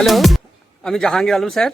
Hello, আমি Jahangir Alam sir.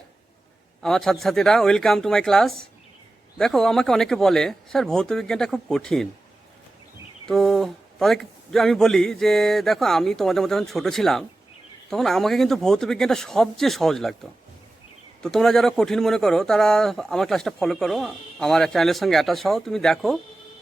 আমার ছাত্রছাত্রীরা ওয়েলকাম টু মাই ক্লাস। দেখো, আমাকে অনেকে বলে স্যার ভৌতবিজ্ঞানটা খুব কঠিন। তো তাদেরকে যে আমি বলি যে দেখো, আমি তোমাদের মতো যখন ছোটো ছিলাম তখন আমাকে কিন্তু ভৌতবিজ্ঞানটা সবচেয়ে সহজ লাগতো। তো তোমরা যারা কঠিন মনে করো তারা আমার ক্লাসটা ফলো করো, আমার চ্যানেলের সঙ্গে অ্যাটাচ হও, তুমি দেখো,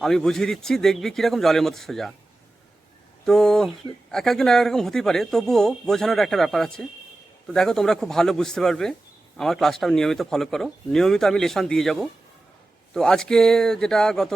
আমি বুঝিয়ে দিচ্ছি, দেখবি কীরকম জলের মতো সোজা। তো এক একজন এক রকম হতেই পারে, তবুও বোঝানোর একটা ব্যাপার আছে। তো দেখো, তোমরা খুব ভালো বুঝতে পারবে। আমার ক্লাসটা নিয়মিত ফলো করো, নিয়মিত আমি লেসন দিয়ে যাব। তো আজকে যেটা গত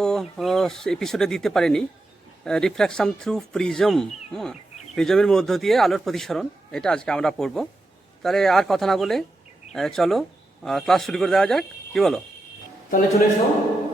এপিসোডে দিতে পারিনি, রিফ্র্যাকশন থ্রু প্রিজম, প্রিজমের মধ্য দিয়ে আলোর প্রতিসরণ, এটা আজকে আমরা পড়ব। তাহলে আর কথা না বলে চলো ক্লাস শুরু করে দেওয়া যাক, কি বলো? তাহলে চলে এসো,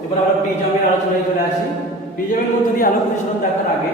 এবার আমরা প্রিজমের আলোচনায় চলে আসি। প্রিজমের মধ্য দিয়ে আলোর প্রতিসরণ দেখার আগে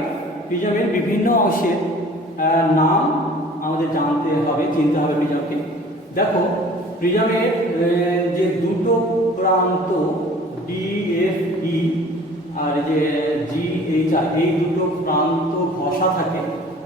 প্রিজমের বিভিন্ন অংশের নাম আমাদের জানতে হবে, চিনতে হবে প্রিজমকে। দেখো, প্রিজমের যে দুটো প্রান্ত ডিএফই আর যে জিএইচআই, এই দুটো প্রান্ত ঘষা থাকে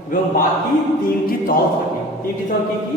এবং বাকি তিনটি তল থাকে। তিনটি তল কি কি?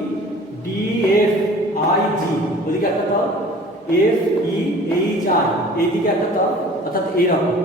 ডিএফআইজি, ওদিকে একটা তল, এফইএইচআই এইদিকে একটা তল, অর্থাৎ এইরকম,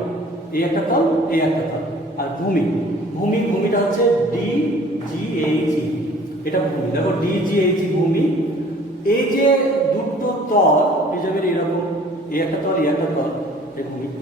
এই একটা তল, এই একটা তল। আর ভূমিটা হচ্ছে ডিজিএইচই, এটা ভূমি। দেখো, ডিজিএইচই ভূমি। এই যে দুটো তল প্রিজমের এইরকম, এই একটা তল, এই একটা তল,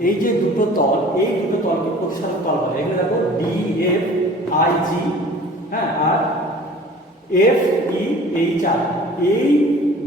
এই যে দুটো তল, এই দুটো তলকে প্রতিসারক তল বলে। এখানে দেখো ডিএফআইজি, হ্যাঁ, আর এফইএইচআই, এই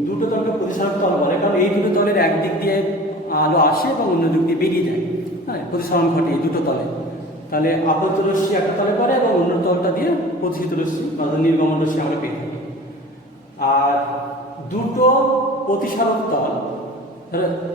দুটো তলকে প্রতিসারক তল বলে, কারণ এই দুটো তলের একদিক দিয়ে আলো আসে এবং অন্য দিক দিয়ে বেরিয়ে যায়, হ্যাঁ, প্রতিসরণ ঘটে এই দুটো তলে। তাহলে আপতিত রশ্মি একটা তলে পড়ে এবং অন্য তলটা দিয়ে প্রতিহিত রশ্মি বা নির্গমন রশ্মি আমরা পেয়ে থাকি। আর দুটো প্রতিসারক তল,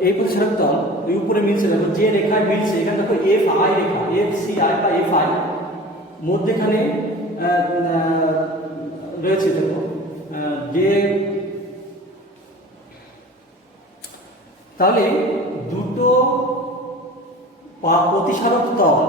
এই প্রতিসারক তল ওই উপরে মিলছে, দেখো যে রেখায় মিলছে, এখানে দেখো এফ আই রেখা, এফ সি আই বা এফ আই মধ্যেখানে রয়েছে। দেখো যে, তাহলে দুটো প্রতিসারক তল,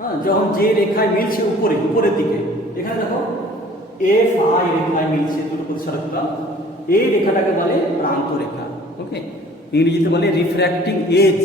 হ্যাঁ, যখন যে রেখায় মিলছে উপরের দিকে, এখানে দেখো এফ আই রেখায় মিলছে দুটো প্রতিসারক তল, এই রেখাটাকে বলে প্রান্ত রেখা। ওকে, ইংরেজিতে বলে রিফ্র্যাক্টিং এজ।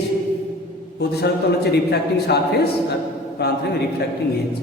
প্রতিসারক তল হচ্ছে রিফ্র্যাক্টিং সারফেস আর প্রান্ত রেখা রিফ্র্যাক্টিং এজ।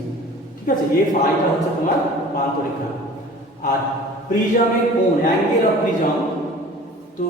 ঠিক আছে, এফ আইটা হচ্ছে তোমার প্রান্ত রেখা। আর প্রিজমের কোণ, অ্যাঙ্গেল অফ প্রিজম, তো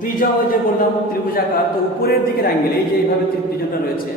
প্রিজম ওই যে বললাম ত্রিভুজাকার, তো উপরের দিকের অ্যাঙ্গেল, এই যে এইভাবে প্রিজমটা রয়েছে,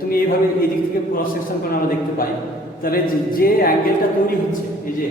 তুমি এইভাবে এই দিক থেকে ক্রস সেকশন করে আমরা দেখতে পাই। তাহলে যে অ্যাঙ্গেলটা তৈরি হচ্ছে, এই যে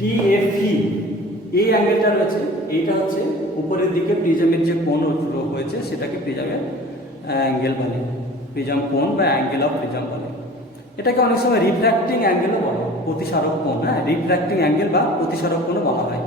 ডিএফই, এই অ্যাঙ্গেলটা রয়েছে, এইটা হচ্ছে উপরের দিকে প্রিজমের যে কোণ হয়েছে সেটাকে প্রিজমের অ্যাঙ্গেল বলে, প্রিজম কোণ বা অ্যাঙ্গেল অফ প্রিজম বলে। এটাকে অনেক সময় রিফ্র্যাক্টিং অ্যাঙ্গেলও বলে, প্রতিসারক কোণ, হ্যাঁ, রিফ্র্যাক্টিং অ্যাঙ্গেল বা প্রতিসারক কোণও বলা হয়।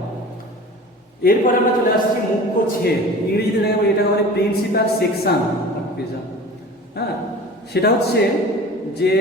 এরপরে আমরা চলে আসছি মুখ্য ছেদ, ইংরেজিতে দেখাবো এটাকে বলে প্রিন্সিপাল সেকশন অফ প্রিজম। হ্যাঁ, সেটা হচ্ছে যে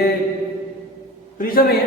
প্রিজমের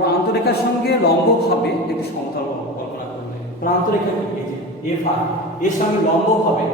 প্রান্তরেখার সঙ্গে লম্বভাবে একটি সমতল কল্পনা করবে। প্রান্তরেখা কি? এই যে এফ আই, এর সঙ্গে লম্বভাবে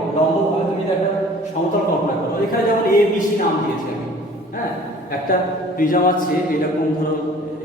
তুমি একটা সমতল কল্পনা করো। এখানে যেমন এ বি সি নাম দিয়েছে আমি, হ্যাঁ, একটা প্রিজম আছে এরকম, ধরো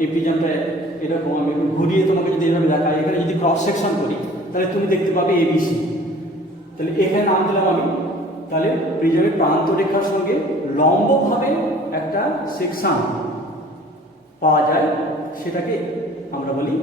এই প্রিজমটা এরকম, আমি একটু ঘুরিয়ে তোমাকে যদি এভাবে দেখাই, এখানে যদি ক্রস সেকশন করি তাহলে তুমি দেখতে পাবে এবিসি। তাহলে এখানে নাম দিলাম আমি। তাহলে প্রিজমের প্রান্ত রেখার সঙ্গে লম্বভাবে একটা সেকশন পাওয়া যায়, সেটাকে আমরা বলি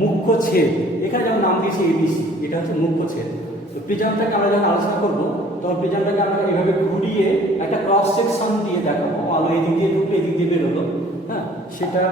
মুখ্য ছেদ। এখানে যেমন নাম দিয়েছি এবিসি, এটা হচ্ছে মুখ্য ছেদ। তো প্রিজমটাকে আমরা যখন আলোচনা করবো তখন প্রিজমটাকে আমরা এইভাবে ঘুরিয়ে একটা ক্রস সেকশন দিয়ে দেখাবো, আলো এই দিক দিয়ে ঢুকলে এই দিক দিয়ে বেরোলো, হ্যাঁ, সেটা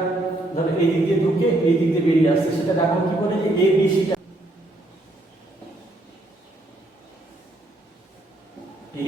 ধরো এই দিক দিয়ে ঢুকে এই দিক দিয়ে বেরিয়ে আসছে, সেটা দেখাবো কি করে, যে এবিসিটা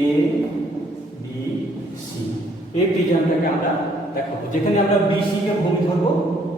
এ বি সি, এই প্রিজমটাকে আমরা দেখাবো, যেখানে আমরা বিসি কে ভূমি ধরবো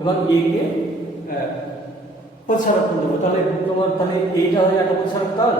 এবং এ কে প্রতিসারক তল ধরবো। তাহলে এইটা হয়ে একটা প্রতিসারক তল,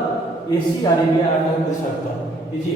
এসি আর এবি আর একটা প্রতিসারক তল। এই যে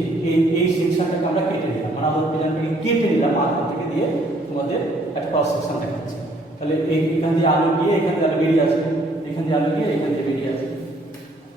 এই সেকশনটাকে আমরা কেটে দিলাম, মানে আমাদের প্রিজমটাকে কেটে দিলাম, মাঝখান থেকে দিয়ে তোমাদের একটা ক্রস সেকশন দেখাচ্ছে। তাহলে এখান দিয়ে আলো গিয়ে এখান দিয়ে আলো বেরিয়ে আসবে, এখান দিয়ে আলো গিয়ে এখান দিয়ে বেরিয়ে আসবে।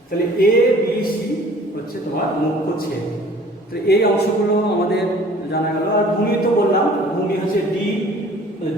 তাহলে এ বি সি হচ্ছে তোমার মুখ্য ছেদ। তো এই অংশগুলো আমাদের জানা গেল। আর ভূমি তো বললাম, ভূমি হচ্ছে ডি,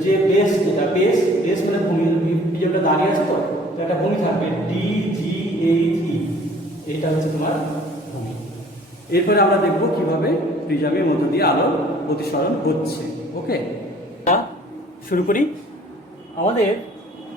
যে বেস, যেটা বেস মানে ভূমি, প্রিজমটা দাঁড়িয়ে আছে, তো তো একটা ভূমি থাকবে DGHE, এইটা হচ্ছে তোমার ভূমি। এরপরে আমরা দেখব কিভাবে প্রিজমের মধ্য দিয়ে আলোর প্রতিসরণ হচ্ছে। ওকে, শুরু করি। আমাদের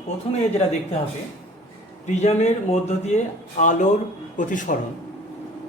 প্রথমে যেটা দেখতে হবে প্রিজমের মধ্য দিয়ে আলোর প্রতিসরণ।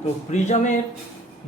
তো প্রিজমের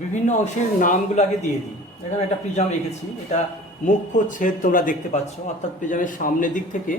বিভিন্ন অংশের নামগুলো আগে দিয়ে দিই। এখানে একটা প্রিজম এঁকেছি, এটা মুখ্য ছেদ তোমরা দেখতে পাচ্ছ, অর্থাৎ প্রিজমের সামনের দিক থেকে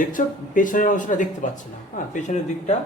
দেখছো, পেছনের অংশটা দেখতে পাচ্ছ না। হ্যাঁ, পেছনের দিকটা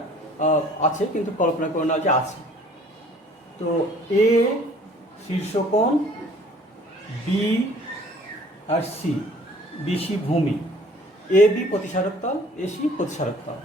আছে, কিন্তু কল্পনা করে না যে আছে। তো এ শীর্ষকোণ, বি আর সি, বিসি ভূমি, এ বি প্রতিসারক তল, এসি প্রতিসারক তল।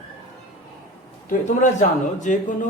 তো তোমরা জানো যে কোনো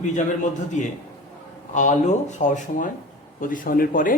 প্রিজমের মধ্য দিয়ে আলো সবসময় প্রতিসরণের পরে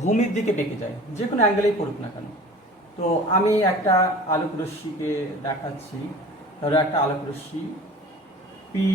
ভূমির দিকে বেঁকে যায়, যে কোনো অ্যাঙ্গেলেই পড়ুক না কেন। তো আমি একটা আলোক রশ্মিকে দেখাচ্ছি, ধরো একটা আলোক রশ্মি পি,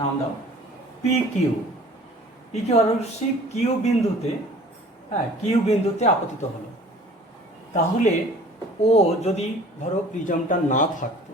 নাম দাও পি কিউ। পি কিউ আলোক রশ্মি কিউ বিন্দুতে, হ্যাঁ কিউ বিন্দুতে আপতিত হলো। তাহলে ও যদি ধরো প্রিজমটা না থাকতো,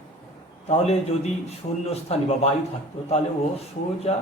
তাহলে যদি শূন্যস্থানী বা বায়ু থাকতো, তাহলে ও সোজা,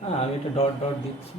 হ্যাঁ আমি একটা ডট ডট দিচ্ছি,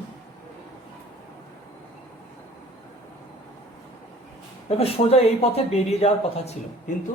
দেখো সোজা এই পথে বেরিয়ে যাওয়ার কথা ছিল, কিন্তু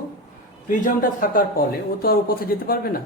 প্রিজমটা থাকার ফলে ও তো আর ও পথে যেতে পারবে না,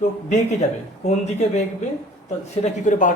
তো বেঁকে যাবে। কোন দিকে বেঁকবে সেটা কি করে বার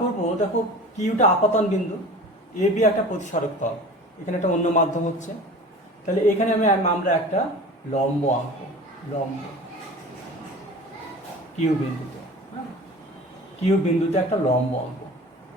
করব? দেখো কিউটা আপাতন বিন্দু, এ বি একটা প্রতিসারক তল, এখানে একটা অন্য মাধ্যম হচ্ছে, তাহলে এখানে আমরা একটা লম্ব আঁকবো, লম্ব কিউ বিন্দুতে, হ্যাঁ কিউ বিন্দুতে একটা লম্ব আঁকবো।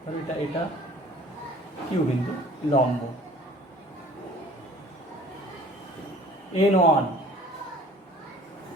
তাহলে এটা কিউ বিন্দু, লম্ব N1,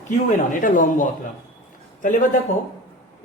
কিউ N1, এটা লম্ব আঁকলাম। তাহলে এবার দেখো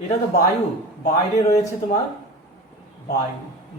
এটা তো বায়ু, বাইরে রয়েছে তোমার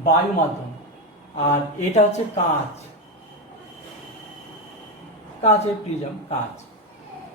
বায়ু মাধ্যম, আর এটা হচ্ছে কাঁচ, কাঁচের প্রিজম, কাঁচ।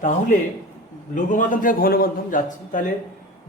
তাহলে লঘু মাধ্যম থেকে ঘন মাধ্যম যাচ্ছে, তাহলে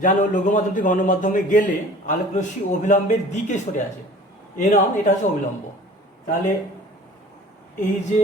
জানো লঘু মাধ্যম থেকে ঘন মাধ্যমে গেলে আলোক রশ্মি অভিলম্বের দিকে সরে আসে, এটা হচ্ছে অভিলম্ব। তাহলে এই যে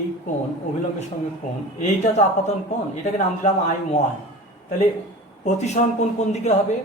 এই কোণ, অভিলম্বের সঙ্গে কোণ, এইটা তো আপাতন কোণ, এটাকে নাম দিলাম I1। তাহলে প্রতিসরণ কোণ কোন দিকে হবে?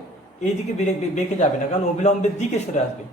এই দিকে বেঁকে যাবে না, কারণ অভিলম্বের দিকে সরে আসবে,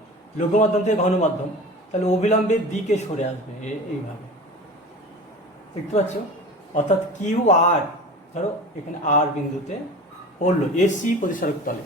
লঘু মাধ্যম থেকে ঘন মাধ্যম, তাহলে অভিলম্বের দিকে সরে আসবে এইভাবে, দেখতে পাচ্ছ? অর্থাৎ কিউ আর, ধরো এখানে আর বিন্দুতে পড়লো এসি প্রতিসারক তলে,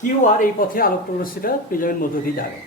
কিউ আর এই পথে আলোক রশ্মিটা প্রিজমের মধ্য দিয়ে যাবে,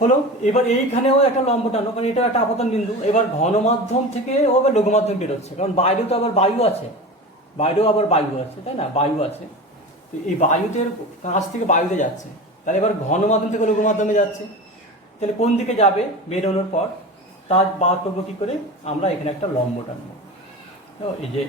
হলো। এবার এইখানেও একটা লম্ব টানো, কারণ এটা একটা আপতন বিন্দু। এবার ঘন মাধ্যম থেকে ও আবার লঘু মাধ্যম বেরোচ্ছে, কারণ বাইরেও তো আবার বায়ু আছে, তাই না, বায়ু আছে। তো এই বায়ুতে কাছ থেকে বায়ুতে যাচ্ছে, তাহলে এবার ঘন মাধ্যম থেকে লঘু মাধ্যমে যাচ্ছে, তাহলে কোন দিকে যাবে বেরোনোর পর তার বার করবো কী করে? আমরা এখানে একটা লম্ব টানবো। তো এই যে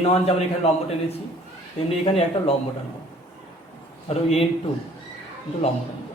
N1 যেমন এখানে লম্ব টেনেছি, তেমনি এখানে একটা লম্ব টানবো, ধরো N2 কিন্তু লম্ব টানবো।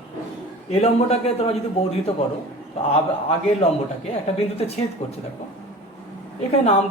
এই লম্বটাকে তোমরা যদি বর্ধিত করো, আগের লম্বটাকে একটা বিন্দুতে ছেদ করছে, দেখো এখানে নাম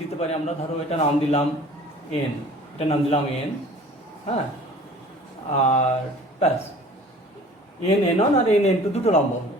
দিতে পারি আমরা, ধরো এটা নাম দিলাম N, এটা নাম দিলাম N, হ্যাঁ, আর ব্যাস N1 আর N2 দুটো লম্ব হলো।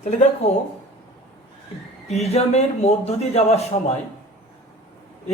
তাহলে দেখো প্রিজমের মধ্য দিয়ে যাওয়ার সময়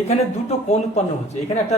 এখানে দুটো কোণ উৎপন্ন হচ্ছে, এখানে একটা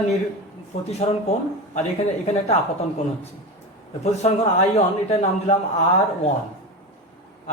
প্রতিসরণ কোণ, আর এখানে একটা আপতন কোণ হচ্ছে। প্রতিসরণ কোণ I1, এটার নাম দিলাম R1,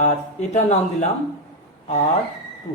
আর এটার নাম দিলাম R2।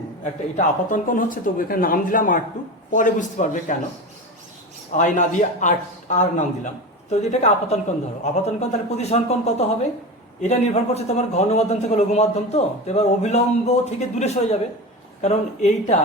এটা আপতন কোণ হচ্ছে, তবু এখানে নাম দিলাম R2, পরে বুঝতে পারবে কেন I না দিয়ে R নাম দিলাম। তো এটাকে আপতন কোণ ধরো, আপতন কোণ, তাহলে প্রতিসরণ কোণ কত হবে? এটা নির্ভর করছে তোমার ঘন মাধ্যম থেকে লঘু মাধ্যম, তো এবার অভিলম্ব থেকে দূরে সরে যাবে, কারণ এইটা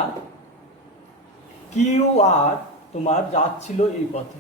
কিউ আর তোমার যাচ্ছিল এই পথে,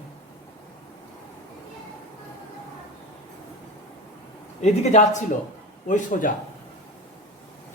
এইদিকে যাচ্ছিল ওই সোজা।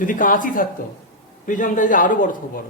যদি কাঁচই থাকতো, প্রিজমটা যদি আরো বড় থাকতো বড়,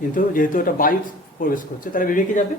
কিন্তু যেহেতু এটা বায়ু প্রবেশ করছে, তাহলে বেঁকে যাবে,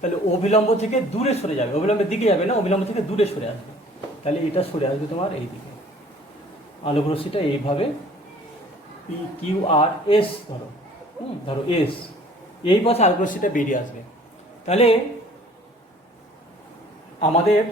তাহলে অভিলম্ব থেকে দূরে সরে যাবে, অভিলম্বের দিকে যাবে না, অভিলম্ব থেকে দূরে সরে আসবে, তাহলে এটা সরে আসবে তোমার এই দিকে। আলোক রশ্মিটা এইভাবে পি কিউ আর এস ধরো, ধরো এস, এই পথে আলোক রশ্মিটা বেরিয়ে আসবে। তাহলে আমাদের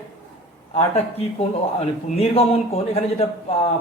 আরটা কি কোণ, নির্গমন কোণ, এখানে যেটা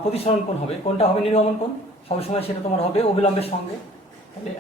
প্রতিসরণ কোণ হবে, কোনটা হবে নির্গমন কোণ, সবসময় সেটা তোমার হবে অবিলম্বের সঙ্গে। তাহলে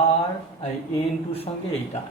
আর n2 সঙ্গে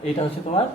এইটা হচ্ছে তোমার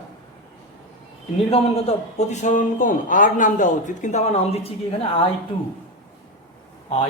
নির্গমনগত প্রতিসরণ কোণ। আর নাম দেওয়া উচিত, কিন্তু আমরা নাম দিচ্ছি কি এখানে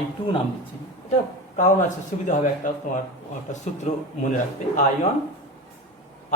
I2 নাম দিচ্ছি। এটা কারণ আছে, সুবিধা হবে, তোমার একটা সূত্র মনে রাখতে, I1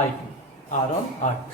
I2 R1 R2।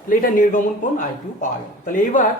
তাহলে এটা নির্গমন কোণ I2 পাওয়া গেল। তাহলে এইবার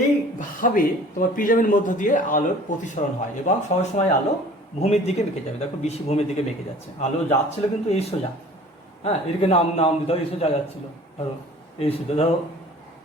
এইভাবে তোমার প্রিজমের মধ্য দিয়ে আলোর প্রতিসরণ হয় এবং সবসময় আলো ভূমির দিকে বেঁকে যাবে। দেখো বেশি ভূমির দিকে বেঁকে যাচ্ছে, আলো যাচ্ছিল কিন্তু এই সোজা, হ্যাঁ এদিকে নাম দিতে হবে, এই সোজা যাচ্ছিল, ধরো এই সোজা, ধরো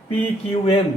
PQM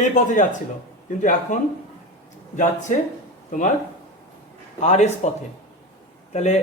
এই পথে যাচ্ছিল, কিন্তু এখন যাচ্ছে তোমার RS পথে। তাহলে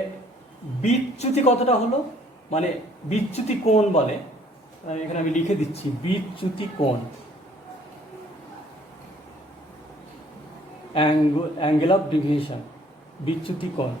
বিচ্যুতি কতটা হলো, মানে বিচ্যুতি কোণ বলে, এখানে আমি লিখে দিচ্ছি বিচ্যুতি কোণ, অ্যাঙ্গেল অফ ডিভিয়েশন, বিচ্যুতি কোণ,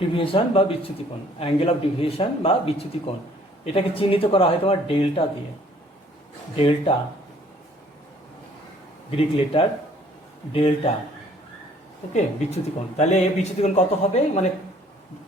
ডিভিয়েশন বা বিচ্যুতি কোণ, অ্যাঙ্গেল অফ ডিভিয়েশন বা বিচ্যুতি কোণ। এটাকে চিহ্নিত করা হয় তোমার ডেল্টা দিয়ে, ডেল্টা, গ্রিক লেটার ডেল্টা, ওকে, বিচ্যুতি কোণ। তাহলে এই বিচ্যুতি কোণ কত হবে, মানে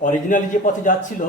অরিজিনালি যে পথে যাচ্ছিল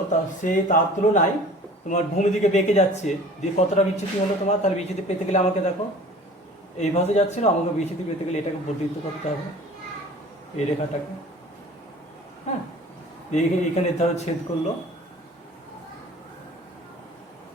তার তুলনায় তোমার ভূমি দিকে বেঁকে যাচ্ছে, যে কতটা বিচ্যুতি হলো তোমার। তাহলে বিচ্যুতি পেতে গেলে আমাকে দেখো এই ভাবে যাচ্ছিল, আমাকে বিচ্যুতি পেতে গেলে এটাকে বর্ধিত করতে হবে, এই রেখাটাকে, হ্যাঁ এখানে ধরো ছেদ করলো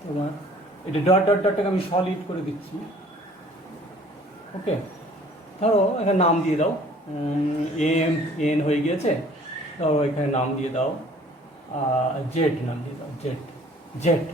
তোমার, এটা ডটটাকে আমি সলিড করে দিচ্ছি, ওকে। ধরো এখানে নাম দিয়ে দাও, M N হয়ে গিয়েছে, ধরো এখানে নাম দিয়ে দাও জেড, নাম দিয়ে দাও জেড,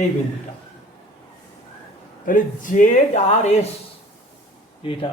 এই বিন্দুটা। তাহলে ZRS, এটা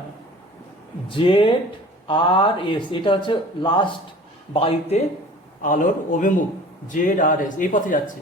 ZRS, এটা হচ্ছে লাস্ট বায়ুতে আলোর অভিমুখ, ZRS এই পথে যাচ্ছে,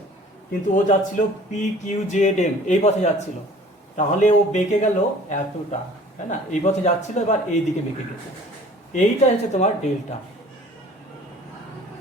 কিন্তু ও যাচ্ছিল PQZM এই পথে যাচ্ছিল, তাহলে ও বেঁকে গেল এতটা, তাই না, এই পথে যাচ্ছিল, এবার এই দিকে বেঁকে গেছে। এইটা হচ্ছে তোমার ডেল্টা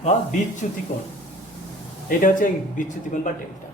বা বিচ্যুতি কোণ, এটা হচ্ছে বিচ্যুতি কোণ বা ডেল্টা,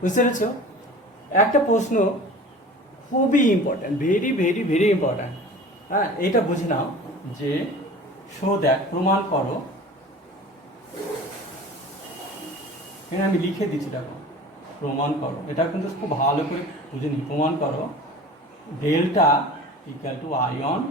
বুঝতে পেরেছ? একটা প্রশ্ন খুবই important, very very very important, হ্যাঁ এইটা বুঝে নাও যে দেখ, প্রমাণ করো, এখানে আমি লিখে দিচ্ছি, দেখো প্রমাণ করো, এটা কিন্তু খুব ভালো করে বুঝে নি। প্রমাণ করো delta equal two I1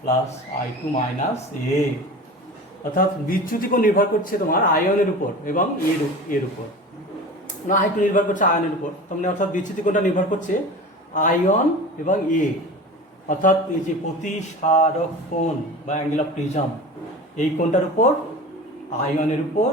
plus I2 minus A, অর্থাৎ বিচ্যুতি কোণ নির্ভর করছে তোমার আয়নের উপর এবং এর উপর, না I2 নির্ভর করছে আয়নের উপর, তার অর্থাৎ বিচ্যুতি কোণটা নির্ভর করছে আয়ন এবং A, অর্থাৎ এই যে প্রতিসারক কোণ বা অ্যাঙ্গেল অফ প্রিজম, এই কোণটার উপর আয়নের উপর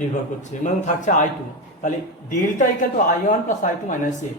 নির্ভর করছে এবং থাকছে I2। তাহলে delta equal two I1 plus I2 minus A,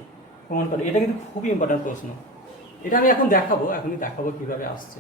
প্রমাণ করে। এটা কিন্তু খুবই ইম্পর্টেন্ট প্রশ্ন, এটা আমি এখন এখনই দেখাবো কিভাবে আসছে।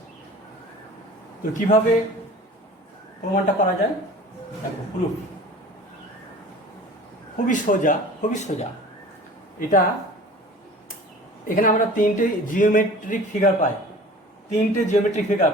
তো কিভাবে প্রমাণটা করা যায়, দেখো প্রুফ খুবই সোজা। এটা এখানে আমরা তিনটে জিওমেট্রিক ফিগার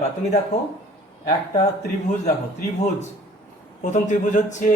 পাই, তুমি দেখো একটা ত্রিভুজ, দেখো ত্রিভুজ, প্রথম ত্রিভুজ হচ্ছে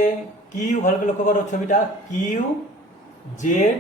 কিউ, ভালো করে লক্ষ্য করো ছবিটা, QZR,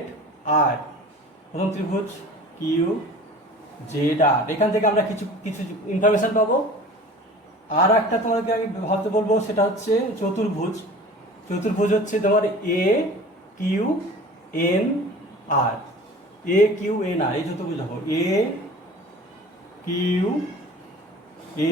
প্রথম ত্রিভুজ QZR। এখান থেকে আমরা কিছু ইনফরমেশন পাবো। আর একটা তোমাদেরকে আমি ভাবতে বলবো, সেটা হচ্ছে চতুর্ভুজ হচ্ছে তোমার AQNR, এই চতুর্ভুজ দেখো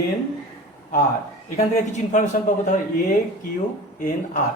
AQNR, এখান থেকে কিছু ইনফরমেশন পাবো, তাহলে AQNR।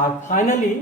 আর ফাইনালি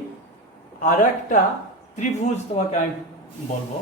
আর একটা ত্রিভুজ তোমাকে আমি বলবো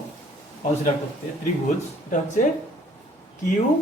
কনসিডার করতে, ত্রিভুজ, এটা হচ্ছে QNR।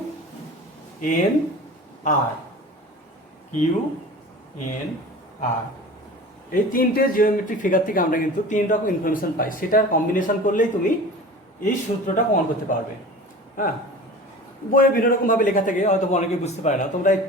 এই তিনটে জিওমেট্রিক ফিগার থেকে আমরা কিন্তু তিন রকম ইনফরমেশন পাই, সেটার কম্বিনেশন করলেই তুমি এই সূত্রটা প্রমাণ করতে পারবে। হ্যাঁ, বইয়ে বিভিন্ন রকম ভাবে লেখা থাকে, হয়তো অনেকে বুঝতে পারে না, তোমরা এই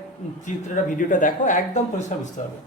চিত্রটা ভিডিওটা দেখো, একদম পরিষ্কার বুঝতে হবে।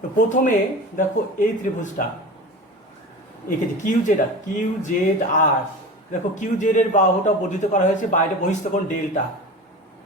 তো প্রথমে দেখো এই ত্রিভুজটা এঁকেছি QZR, দেখো QZ এর বাহুটা বর্ধিত করা হয়েছে, বাইরে বহিস্থ কোণ ডেল্টা,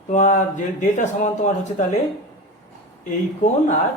তোমার ডেল্টা সমান তোমার হচ্ছে তাহলে এই কোণ আর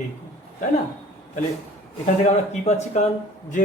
এই কোণ, তাই না? তাহলে এখান থেকে আমরা কি পাচ্ছি, কারণ যে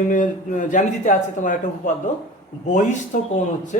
জ্যামিতিতে আছে তোমার একটা উপপাদ্য, বহিস্থ কোণ হচ্ছে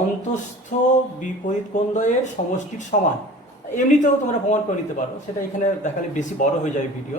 অন্তস্থ বিপরীত কোণদ্বয়ের সমষ্টির সমান, এমনিতেও তোমরা প্রমাণ করে নিতে পারো, সেটা এখানে দেখালে বেশি বড় হয়ে যাবে ভিডিও।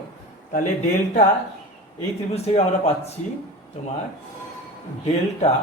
তাহলে ডেল্টা এই ত্রিভুজ থেকে আমরা পাচ্ছি তোমার delta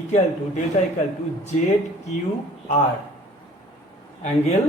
equal to Z Q R, angle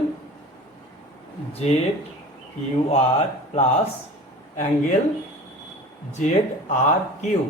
Z Q R plus angle Z R Q,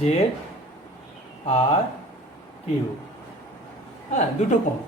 Z R Q. হ্যাঁ, দুটো কোণ,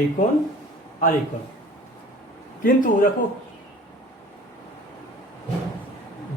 এই কোণ আর এই কোণ। কিন্তু দেখো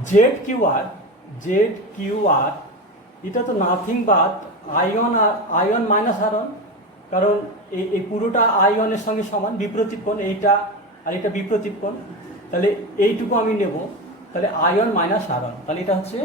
জেড কিউ আর এটা তো nothing but ion minus ion, কারণ এই পুরোটা আয়নের সঙ্গে সমান, বিপরীত কোণ এইটা আর এটা বিপরীত কোণ। তাহলে এইটুকু আমি নেব, তাহলে আয়ন মাইনাস আয়ন, তাহলে এটা হচ্ছে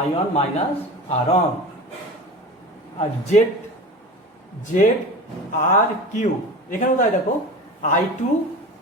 আয়ন মাইনাস আয়ন। আর জেড আর কিউ এখানেও তাই, দেখো I2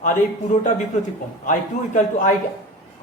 আর এই পুরোটা বিপরীত কোণ, I2 ইকুয়াল টু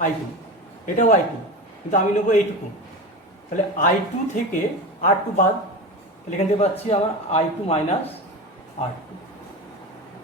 I2, এটাও I2, কিন্তু আমি নেবো এইটুকু। তাহলে I2 থেকে R2 বাদ, তাহলে এখান থেকে পাচ্ছি আমার I2 মাইনাস R2।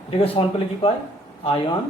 এটাকে সমান করলে কি পাই? I one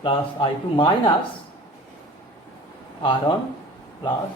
plus I2 minus I one plus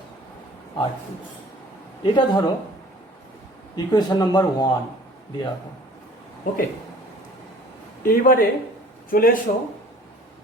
R2। এটা ধরো ইকুয়েশন নাম্বার 1 দিয়ে রাখো। ওকে, এইবারে চলে এসো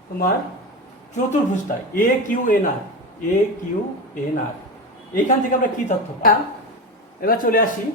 তোমার চতুর্ভুজটায় AQNR। এইখান থেকে আমরা কি তথ্য পাই? এবার চলে আসি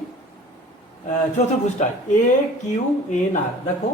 চতুর্ভুজটায় AQNR। দেখো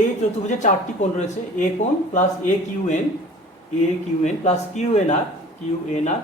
এই চতুর্ভুজে 4টি কোণ রয়েছে, এ কোণ plus AQN plus QNR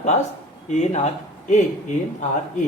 plus NRA।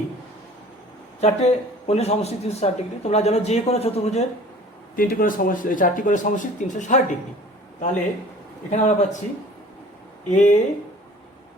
4টে কোণের সমষ্টি 360 ডিগ্রি। তোমরা জানো যে কোনো চতুর্ভুজের 3টি কোণের সমষ্টি, 4টি কোণের সমষ্টি 360 ডিগ্রি। তাহলে এখানে আমরা পাচ্ছি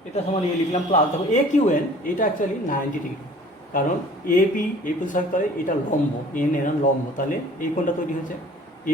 এটা সমান এ লিখলাম প্লাস, দেখো AQN এটা অ্যাকচুয়ালি 90 ডিগ্রি, কারণ এই প্রতিসারিত হয়, এটা লম্ব, NN লম্ব, তাহলে এই কোণটা তৈরি হয়েছে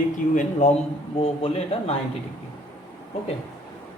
AQN লম্ব বলে এটা 90 ডিগ্রি। ওকে,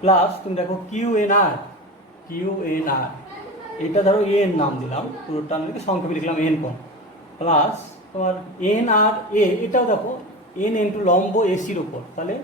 প্লাস তুমি দেখো QNR এটা ধরো এন নাম দিলাম, পুরোটা নাকি সংক্ষেপে লিখলাম এন কোণ, প্লাস তোমার NRA এটাও দেখো এন ইন্টু লম্ব এসির ওপর, তাহলে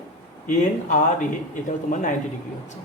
NRA এটাও তোমার 90 ডিগ্রি হচ্ছে,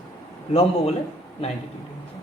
লম্ব বলে 90 ডিগ্রি হচ্ছে।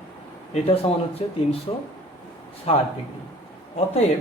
এটা সমান হচ্ছে 360 ডিগ্রি। অতএব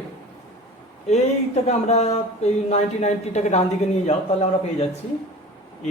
এইটাকে আমরা এই 90টাকে ডান দিকে নিয়ে যাও, তাহলে আমরা পেয়ে যাচ্ছি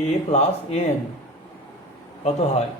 A প্লাস N কত হয়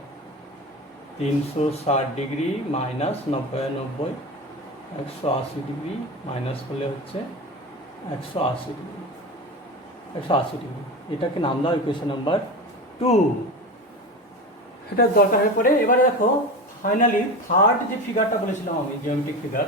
360 ডিগ্রি মাইনাস 90 180 ডিগ্রি মাইনাস করলে হচ্ছে 180 ডিগ্রি। এটাকে নাম দাও ইকুয়েশন নাম্বার 2। এটা দরকার হয়ে পড়ে। এবারে দেখো ফাইনালি থার্ড যে ফিগারটা বলেছিলাম আমি, জিওমেট্রিক ফিগার,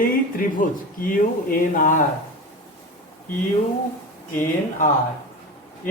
এই ত্রিভুজ QNR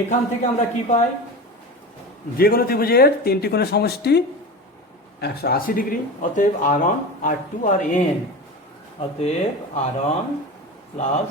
এখান থেকে আমরা কি পাই? যে কোনো ত্রিভুজের 3টি কোণের সমষ্টি 180 ডিগ্রি। অতএব R1 R2 আর N, অতএব R1 plus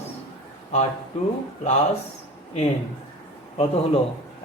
R2 plus N কত হলো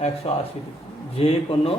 180 ডিগ্রি, যে কোনো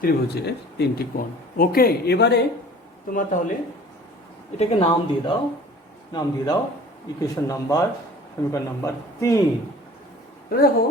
ত্রিভুজের 3টি কোণ। ওকে, এবারে তোমার তাহলে এটাকে নাম দিয়ে দাও ইকুয়েশন নাম্বার, সমীকরণ নাম্বার 3। তাহলে দেখো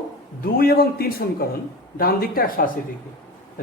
2 এবং 3 সমীকরণ, ডান দিকটা 180 ডিগ্রি,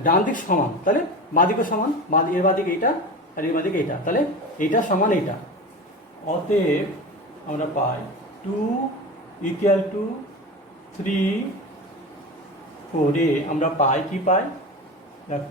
ডান দিক সমান, তাহলে বাঁ দিকও সমান, এর বাঁ দিক এইটা আর এর বাঁ দিক এইটা, তাহলে এইটা সমান এইটা। অতএব আমরা পাই 2 ইকুয়াল টু 3 4 আমরা পাই কি পাই? দেখো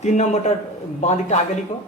3 নম্বরটার বাঁ দিকটা আগে লিখো,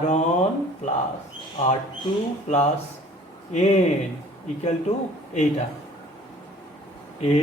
R1 plus R2 plus N equal to এইটা A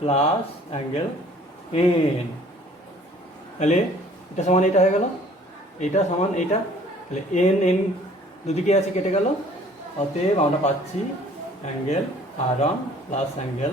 প্লাস অ্যাঙ্গেল N। তাহলে এটা সমান এটা হয়ে গেল, এইটা সমান এইটা, তাহলে N দুদিকে আছে কেটে গেল। অতএব আমরা পাচ্ছি angle R1 plus angle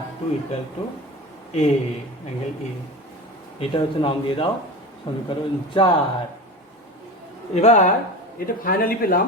R2 equal to A, angle A। এটা হচ্ছে নাম দিয়ে দাও সমীকরণ 4। এবার এটা ফাইনালি পেলাম,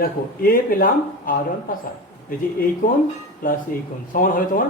দেখো A পেলাম R1 প্লাস R, এই যে এই কোণ প্লাস এই কোণ সমান হয় তোমার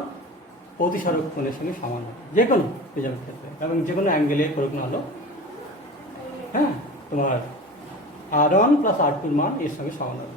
প্রতিসারক কোণের সঙ্গে সমান হবে যে কোনো প্রিজমের ক্ষেত্রে, এবং যে কোনো অ্যাঙ্গেলের প্রয়োগ না হলো, হ্যাঁ, তোমার R1 প্লাস R2 মান এর সঙ্গে সমান হবে।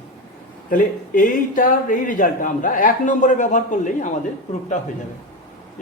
তাহলে এইটার এই রেজাল্টটা আমরা 1 নম্বরে ব্যবহার করলেই আমাদের প্রুফটা হয়ে যাবে।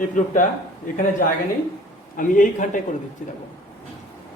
এই প্রুফটা এখানে জায়গা নেই, আমি এইখানটায় করে দিচ্ছি, দেখো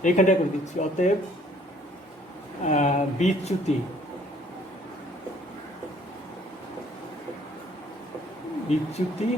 এইখানটায় করে দিচ্ছি। অতএব বিচ্যুতি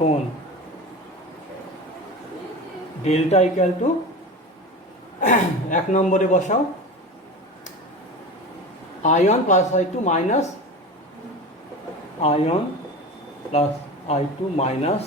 কোণ ডেল্টা ইকুয়াল টু 1 নম্বরে বসাও I1 plus I2 minus I1 plus I2 minus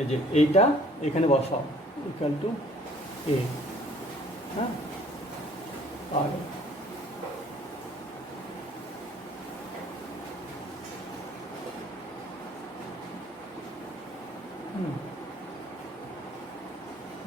এই যে এইটা এখানে বসাও ইকুয়াল টু A। হ্যাঁ, আর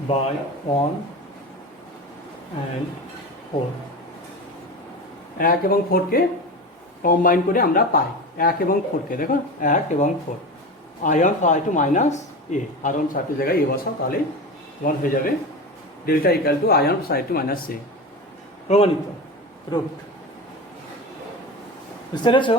by 1 and 4, 1 এবং 4কে কম্বাইন করে আমরা পাই 1 এবং 4কে, দেখো 1 এবং 4 I1 plus I2 minus A, R1 সার্টের জায়গায় A বসাও, তাহলে তোমার হয়ে যাবে delta equal two I1 plus I2 minus A। প্রমাণিত, প্রুফড। বুঝতে পেরেছ?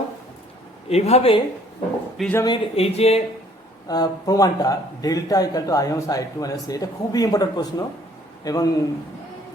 এইভাবে প্রিজমের এই যে প্রমাণটা delta equal two I1 plus I2 minus A, এটা খুবই ইম্পর্টেন্ট প্রশ্ন এবং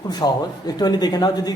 খুব সহজ। একটুখানি দেখে নাও, যদি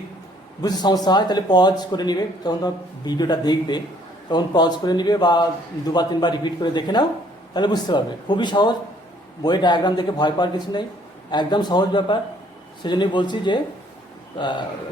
বুঝতে সমস্যা হয় তাহলে পজ করে নিবে, তখন তোমার ভিডিওটা দেখবে তখন পজ করে নিবে বা 2 বা 3 বার রিপিট করে দেখে নাও, তাহলে বুঝতে পারবে। খুবই সহজ, বই ডায়াগ্রাম দেখে ভয় পাওয়ার কিছু নেই, একদম সহজ ব্যাপার। সেজন্যই বলছি যে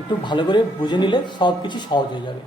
একটু ভালো করে বুঝে নিলে সব কিছু সহজ হয়ে যাবে।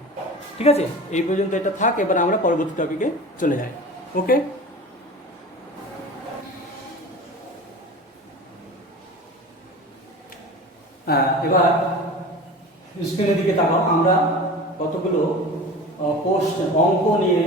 ঠিক আছে, এই পর্যন্ত এটা থাক, এবার আমরা পরবর্তী টপিকে চলে যাই। ওকে, এবার স্ক্রিনের দিকে তাকাও। আমরা কতগুলো অঙ্ক নিয়ে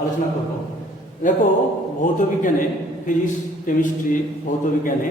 আলোচনা করব। দেখো, ভৌতবিজ্ঞানে, ফিজিক্স, কেমিস্ট্রি, ভৌতবিজ্ঞানে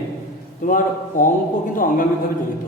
তোমার অঙ্ক কিন্তু অঙ্গাঙ্গিকভাবে জড়িত।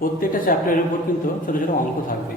প্রত্যেকটা চ্যাপ্টারের উপর কিন্তু ছোটো ছোটো অঙ্ক থাকবে।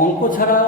অঙ্ক ছাড়া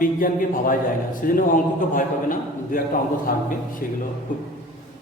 বিজ্ঞানকে ভাবাই যায় না, সেজন্য অঙ্ককে ভয় পাবে না। 2-1টা অঙ্ক থাকবে, সেগুলো খুব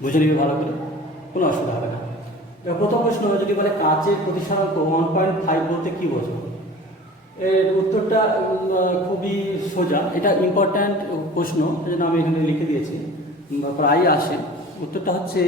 বুঝে নিবে ভালো করে, কোনো অসুবিধা হবে না। প্রথম প্রশ্ন যদি বলে কাচের প্রতিসরাঙ্ক 1.5 বলতে কী বোঝো? এর উত্তরটা খুবই সোজা, এটা ইম্পর্ট্যান্ট প্রশ্ন, এই জন্য আমি এখানে লিখে দিয়েছি, প্রায় আসে। উত্তরটা হচ্ছে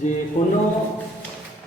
যে কোনো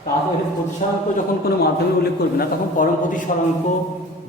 কাচের প্রতিসরাঙ্ক যখন কোনো মাধ্যমে উল্লেখ করবে না, তখন পরম প্রতিসরাঙ্ক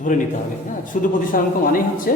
ধরে নিতে হবে। হ্যাঁ, শুধু প্রতিসরাঙ্ক মানেই হচ্ছে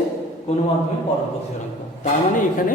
কোনো মাধ্যমে পরম প্রতিসরাঙ্ক। তার মানে এখানে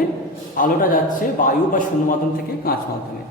আলোটা যাচ্ছে বায়ু বা শূন্য মাধ্যম থেকে কাঁচ মাধ্যমে,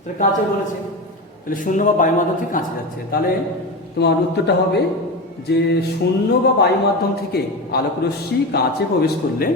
তাহলে কাঁচে বলেছে, তাহলে শূন্য বা বায়ু মাধ্যম থেকে কাঁচে যাচ্ছে। তাহলে তোমার উত্তরটা হবে যে শূন্য বা বায়ু মাধ্যম থেকে আলোকরশ্মি কাঁচে প্রবেশ করলে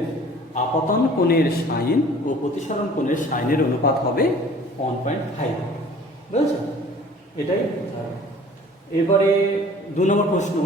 আপতন কোণের সাইন ও প্রতিসরণ কোণের সাইনের অনুপাত হবে 1.5। বুঝেছো? এটাই। এবারে 2 নম্বর প্রশ্ন,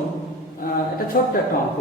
এটা ছোট্ট একটা অঙ্ক।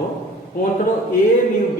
প্রমাণ করো A মিউ B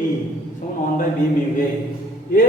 সমান 1/B mu A। A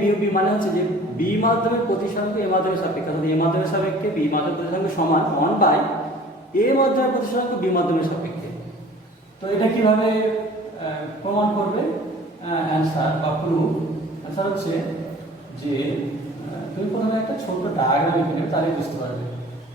mu B মানে হচ্ছে যে B মাধ্যমের প্রতিসরাঙ্ক A মাধ্যমের সাপেক্ষে, অর্থাৎ A মাধ্যমের সাপেক্ষে B মাধ্যমের প্রতিসরাঙ্ক সমান 1/A মাধ্যমের প্রতিসরাঙ্ক B মাধ্যমের সাপেক্ষে। তো এটা কিভাবে প্রমাণ করবে? অ্যান্সার বা প্রুফ অ্যান্সার হচ্ছে যে তুমি প্রথমে একটা ছোট ডায়াগ্রাম এঁকে নেবে, তাহলে বুঝতে পারবে।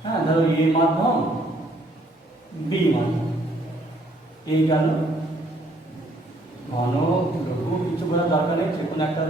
হ্যাঁ, ধরো A মাধ্যম, B মাধ্যম, এই গেল ঘন লঘু, কিছু বোঝার দরকার নেই, যে কোনো একটা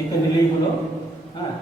এঁকে নিলেই হলো। হ্যাঁ,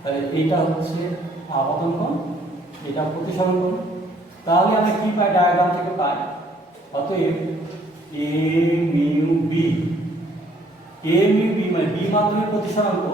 তাহলে এইটা হচ্ছে আপতন কোণ, এটা প্রতিসরণ কোণ। তাহলে আমরা কি পাই? ডায়াগ্রাম থেকে পাই অতএব A মিউ B মানে B মাধ্যমের প্রতিসরাঙ্ক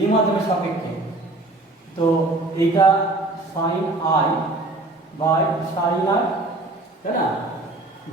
A মাধ্যমের সাপেক্ষে, তো এইটা sin I by sin R, তাই না?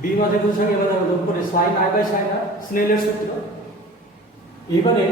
B মাধ্যমের প্রতিসরাঙ্ক A মাধ্যমের উপরে sin I by sin R, স্নেলের সূত্র। এবারে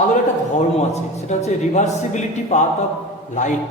আলোর একটা ধর্ম আছে, সেটা হচ্ছে রিভার্সিবিলিটি পাথ অফ লাইট,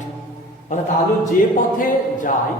অর্থাৎ আলো যে পথে যায়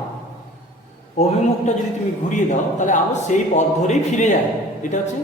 অভিমুখটা যদি তুমি ঘুরিয়ে দাও তাহলে আলো সেই পথ ধরেই ফিরে যায়। এটা হচ্ছে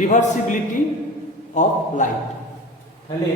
রিভার্সিবিলিটি অফ লাইট। তাহলে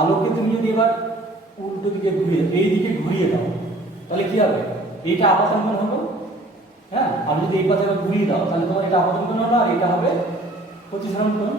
আলোকে তুমি যদি এবার উল্টো দিকে ঘুরিয়ে, এই দিকে ঘুরিয়ে দাও, তাহলে কি হবে? এইটা আপতন কোণ হলো। হ্যাঁ, আর যদি এই পথে ঘুরিয়ে দাও তাহলে তোমার এটা আপতন কোণ হলো, আর এটা হবে প্রতিসরণ কোণ।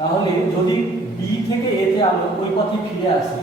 তাহলে যদি B থেকে A তে আলো ওই পথে ফিরে আসে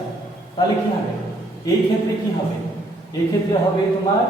তাহলে কি হবে? এই ক্ষেত্রে কি হবে? এই ক্ষেত্রে হবে তোমার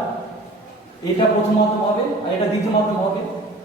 এটা প্রথম মাধ্যম হবে আর এটা দ্বিতীয় মাধ্যম হবে।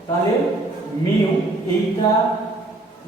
তাহলে মিউ এইটা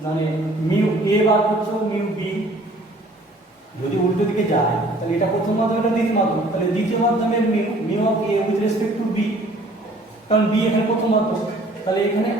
মানে মিউ এ বার করছো মিউ বি, যদি উল্টো দিকে যায় তাহলে এটা প্রথম মাধ্যম এটা দ্বিতীয় মাধ্যম, তাহলে দ্বিতীয় মাধ্যমের mu mu of A with respect to B, কারণ বি এখানে প্রথম মাধ্যম, তাহলে এখানে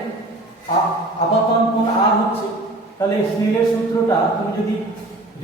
আপাতন আর হচ্ছে। তাহলে স্নেলের সূত্রটা তুমি যদি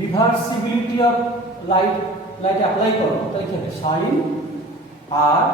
রিভার্সিবিলিটি অফ লাইট অ্যাপ্লাই করো তাহলে কি হবে, সাইন আর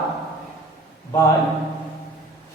বাই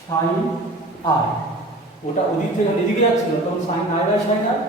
সাইন আর, ওটা ওদিক থেকে যখন এদিকে যাচ্ছিল তখন সাইন আর বাই সাইন আর,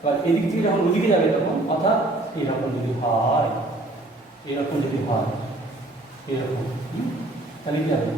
এবার এদিক থেকে যখন ওদিকে যাবে তখন অর্থাৎ এরকম যদি হয়, এরকম যদি হয় এরকম, তাহলে কি হবে,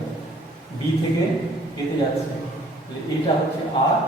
বি থেকে এতে যাচ্ছে, তাহলে এটা হচ্ছে আর,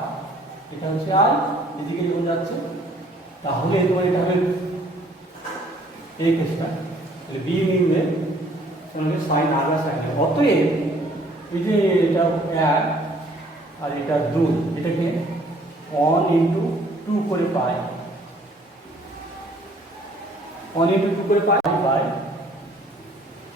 এটা হচ্ছে আর, এদিকে যখন যাচ্ছে তাহলে তোমার এটা হবে এই কেসটা, তাহলে বি নিউয়ে তোমাকে সাইন আর বাই সাইন আর। অতএব এই যে এটা 1 আর এটা 2, এটাকে 1 ইন্টু 2 করে পাই, 1 ইন্টু 2 করে পাই by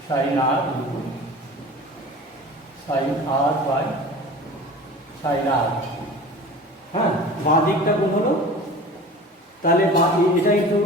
sine r into sine r by sine r. হ্যাঁ, বাঁ দিকটা গুণ হলো, তাহলে এটা ইন্টু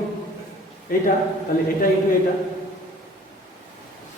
এটা, তাহলে এটা ইন্টু এটা,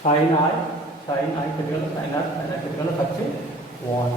সাইন আই কেটে গেল, সাইন আর কেটে গেল, থাকছে 1।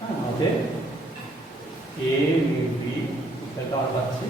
হ্যাঁ, অতএব এ মিউ বি এটা আমরা পাচ্ছি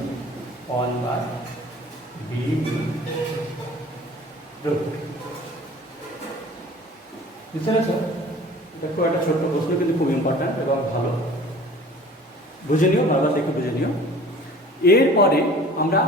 1 বাই বি রুট। বুঝতে পেরেছো? দেখো একটা ছোট্ট প্রশ্ন কিন্তু খুব ইম্পর্ট্যান্ট এবং ভালো, বুঝে নিও, বারবার দেখে বুঝে নিও। এরপরে আমরা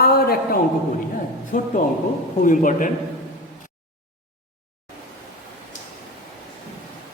আর একটা অঙ্ক করি। হ্যাঁ, ছোট্ট অঙ্ক, খুব ইম্পর্ট্যান্ট।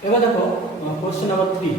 এবার দেখো কোশ্চেন নাম্বার 3,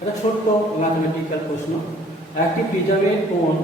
এটা ছোট্ট ম্যাথমেটিক্যাল প্রশ্ন। একটি প্রিজমের কোণ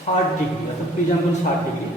60 ডিগ্রি, অর্থাৎ প্রিজম কোণ 60 ডিগ্রি,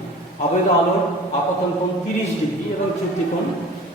আবৈধ আলোর আপতন কোণ 30 ডিগ্রি এবং চুক্তি কোণ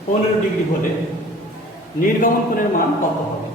15 ডিগ্রি হলে নির্গমন কোণের মান কত হবে?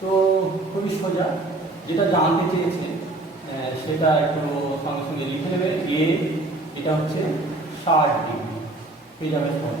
তো খুবই সোজা, যেটা জানতে চেয়েছে সেটা একটু সঙ্গে সঙ্গে লিখে নেবে। এটা হচ্ছে 60 ডিগ্রি প্রিজমের কোণ।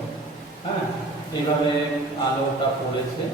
হ্যাঁ, এইভাবে আলোটা পড়েছে,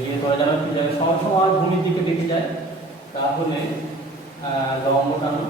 গিয়ে করা যাবে প্রিজমের সবসময় ভূমির দিকে দেখে যায়, তাহলে লম্ব টানো,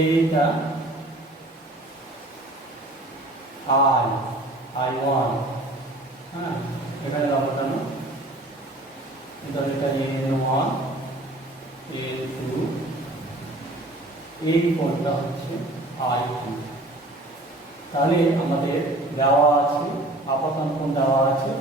এইটা I1, হ্যাঁ, এখানে লম্ব টানো, এটা N1 N2, এই কোণটা হচ্ছে I2। তাহলে আমাদের দেওয়া আছে আপতন কোণ দেওয়া আছে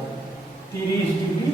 30 ডিগ্রি,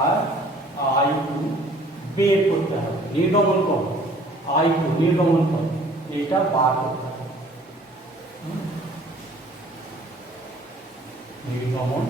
আর I2 বের করতে হবে, নির্গমন কোণ I2 নির্গমন কোণ, এইটা বার করতে হবে। নির্গমন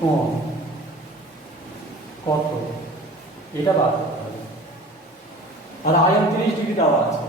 কোণ কত, এটা বার করতে হবে। আর আয়ন 30 ডিগ্রি দেওয়া আছে,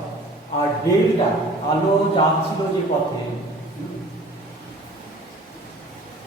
আর ডেল্টা আলো যাচ্ছিল যে পথে,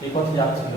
এই পথে যাচ্ছিল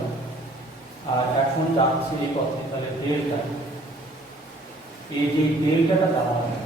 আর এখন যাচ্ছে এই পথে, তাহলে ডেল্টা, এই যে ডেল্টাটা দেওয়া আছে,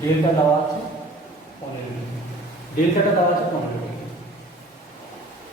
ডেল্টা দেওয়া আছে 15 ডিগ্রি, ডেল্টাটা দেওয়া আছে 15 ডিগ্রি।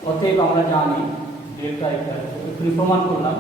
অতএব আমরা জানি ডেল্টা ইকুয়াল টু, এখানে প্রমাণ করলাম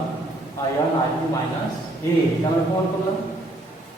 I1 I2 মাইনাস এ, এটা আমরা প্রমাণ করলাম।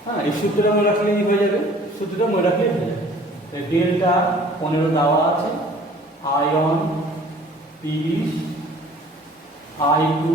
হ্যাঁ, এই সূত্রটা মনে রাখলেই হয়ে যাবে, সূত্রটা মনে রাখলেই হয়ে যাবে। ডেল্টা 15 দেওয়া আছে, I1 30, I2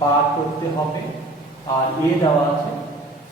বার করতে হবে, আর এ দেওয়া আছে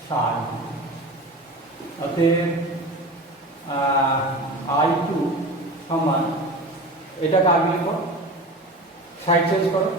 60। অতএব I2 সমান, এটাকে আগে লিখো, সাইড চেঞ্জ করো,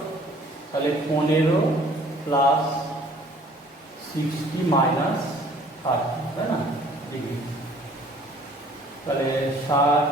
তাহলে 15 প্লাস 60 মাইনাস 30, তাই না, ডিগ্রি, তাহলে 60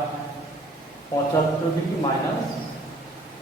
75 ডিগ্রি মাইনাস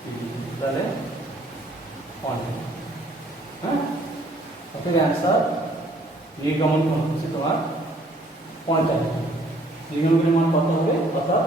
ডিগ্রি, তাহলে 50। হ্যাঁ, অতএব অ্যান্সার নির্গমন কোণ হচ্ছে তোমার 45। নির্গমনের মান কত হবে, অর্থাৎ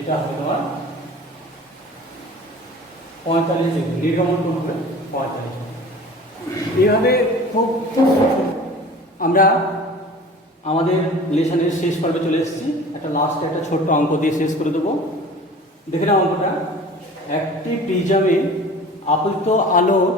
এটা হবে তোমার 45 ডিগ্রি, নির্গমন কোণ হবে 45। এইভাবে খুব আমরা আমাদের লেসনের শেষ পর্বে চলে এসেছি। একটা লাস্টে একটা ছোট্ট অঙ্ক দিয়ে শেষ করে দেবো। দেখে নাও অঙ্কটা। একটি প্রিজমে আপতিত আলোর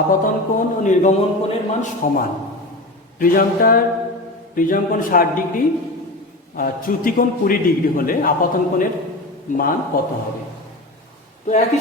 আপতন কোণ ও নির্গমন কোণের মান সমান। প্রিজম কোণ 60 ডিগ্রি, চ্যুতি কোণ 20 ডিগ্রি হলে আপতন কোণের মান কত হবে? তো একই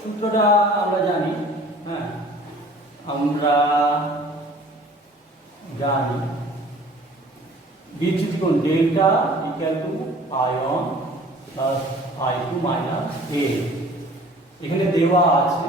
সূত্রটা আমরা জানি। হ্যাঁ, আমরা জানি বিচ্যুতি কোণ delta equal two I1 plus I2 minus A। এখানে দেওয়া আছে,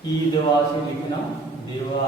কি দেওয়া আছে লিখে নাও। দেওয়া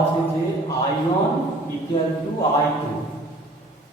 আছে যে I1 ইকুয়াল টু I2।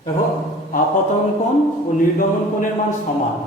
দেখো আপতন কোণ ও নির্গমন কোণের মান সমান,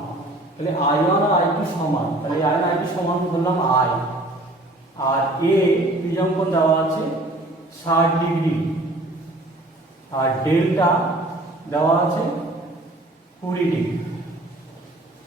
তাহলে I1 আর I2 সমান, তাহলে I1 I2 সমান ধরলাম I। আর A প্রিজম কোণ দেওয়া আছে 60 ডিগ্রি, আর ডেল্টা দেওয়া আছে 20 ডিগ্রি।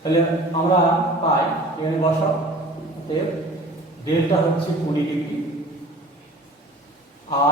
তাহলে আমরা পাই, এখানে বসাও, ডেল্টা হচ্ছে 20 ডিগ্রি।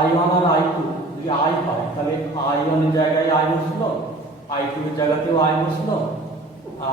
I1 আর I2 যদি I পাই তাহলে I1 এর জায়গায় I বসলো, I2 এর জায়গাতেও I বসলো,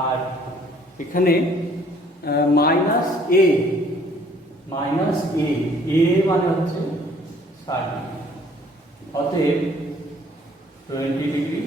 আর এখানে মাইনাস A মানে হচ্ছে 60 ডিগ্রি। অতএব 20 degree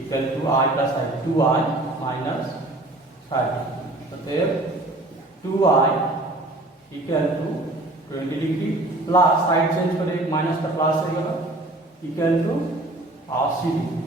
equal to I plus I, 2I minus 60। অতএব 2I equal to 20 degree plus side change করে মাইনাসটা প্লাস হয়ে গেল, ইকুয়াল টু 80 ডিগ্রি।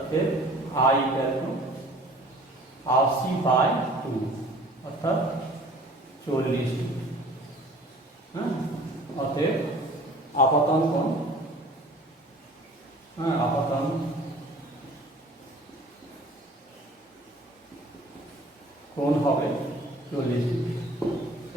অতএব I ইকুয়াল টু 80/2 অর্থাৎ 40 ডিগ্রি। হ্যাঁ, অতএব আপতন কোণ, আপতন কোণ হবে 40 ডিগ্রি।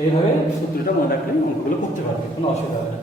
এইভাবে সূত্রটা মনে রাখলে অঙ্কগুলো করতে পারবে, কোনো অসুবিধা হবে না।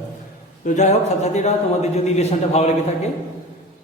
তো যাই হোক ছাত্রছাত্রীরা, তোমাদের যদি লেসনটা ভালো লেগে থাকে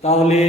তাহলে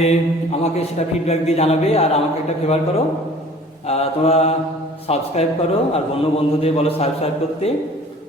আমাকে সেটা ফিডব্যাক দিয়ে জানাবে, আর আমাকে একটা ফেভার করো, তোমরা সাবস্ক্রাইব করো, আর অন্য বন্ধুদের বলো সাবস্ক্রাইব করতে।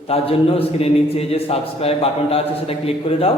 তার জন্য স্ক্রিনের নিচে যে সাবস্ক্রাইব বাটনটা আছে সেটা ক্লিক করে দাও,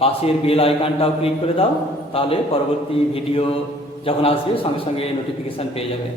পাশের বেল আইকনটাও ক্লিক করে দাও, তাহলে পরবর্তী ভিডিও যখন আসবে সঙ্গে সঙ্গে নোটিফিকেশান পেয়ে যাবে।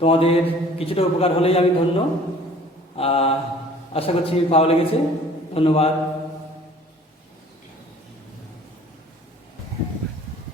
তোমাদের কিছুটা উপকার হলেই আমি ধন্য। আশা করছি ভালো লেগেছে। ধন্যবাদ।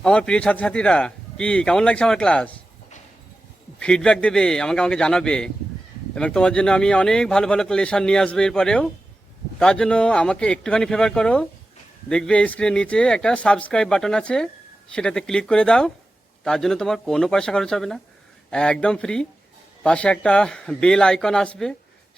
আমার প্রিয় ছাত্রছাত্রীরা, কি কেমন লাগছে আমার ক্লাস? ফিডব্যাক দেবে, আমাকে জানাবে, এবং তোমার জন্য আমি অনেক ভালো ভালো লেসন নিয়ে আসবো এরপরেও। তার জন্য আমাকে একটুখানি ফেভার করো, দেখবে স্ক্রিনের নিচে একটা সাবস্ক্রাইব বাটন আছে, সেটাতে ক্লিক করে দাও। তার জন্য তোমার কোনো পয়সা খরচ হবে না, একদম ফ্রি। পাশে একটা বেল আইকন আসবে,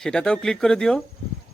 সেটাতেও ক্লিক করে দিও,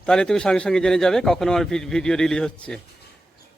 তাহলে তুমি সঙ্গে সঙ্গে জেনে যাবে কখন আমার ভিডিও রিলিজ হচ্ছে।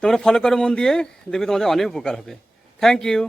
তোমরা ফলো করো মন দিয়ে, দেখবে তোমাদের অনেক উপকার হবে। Thank you.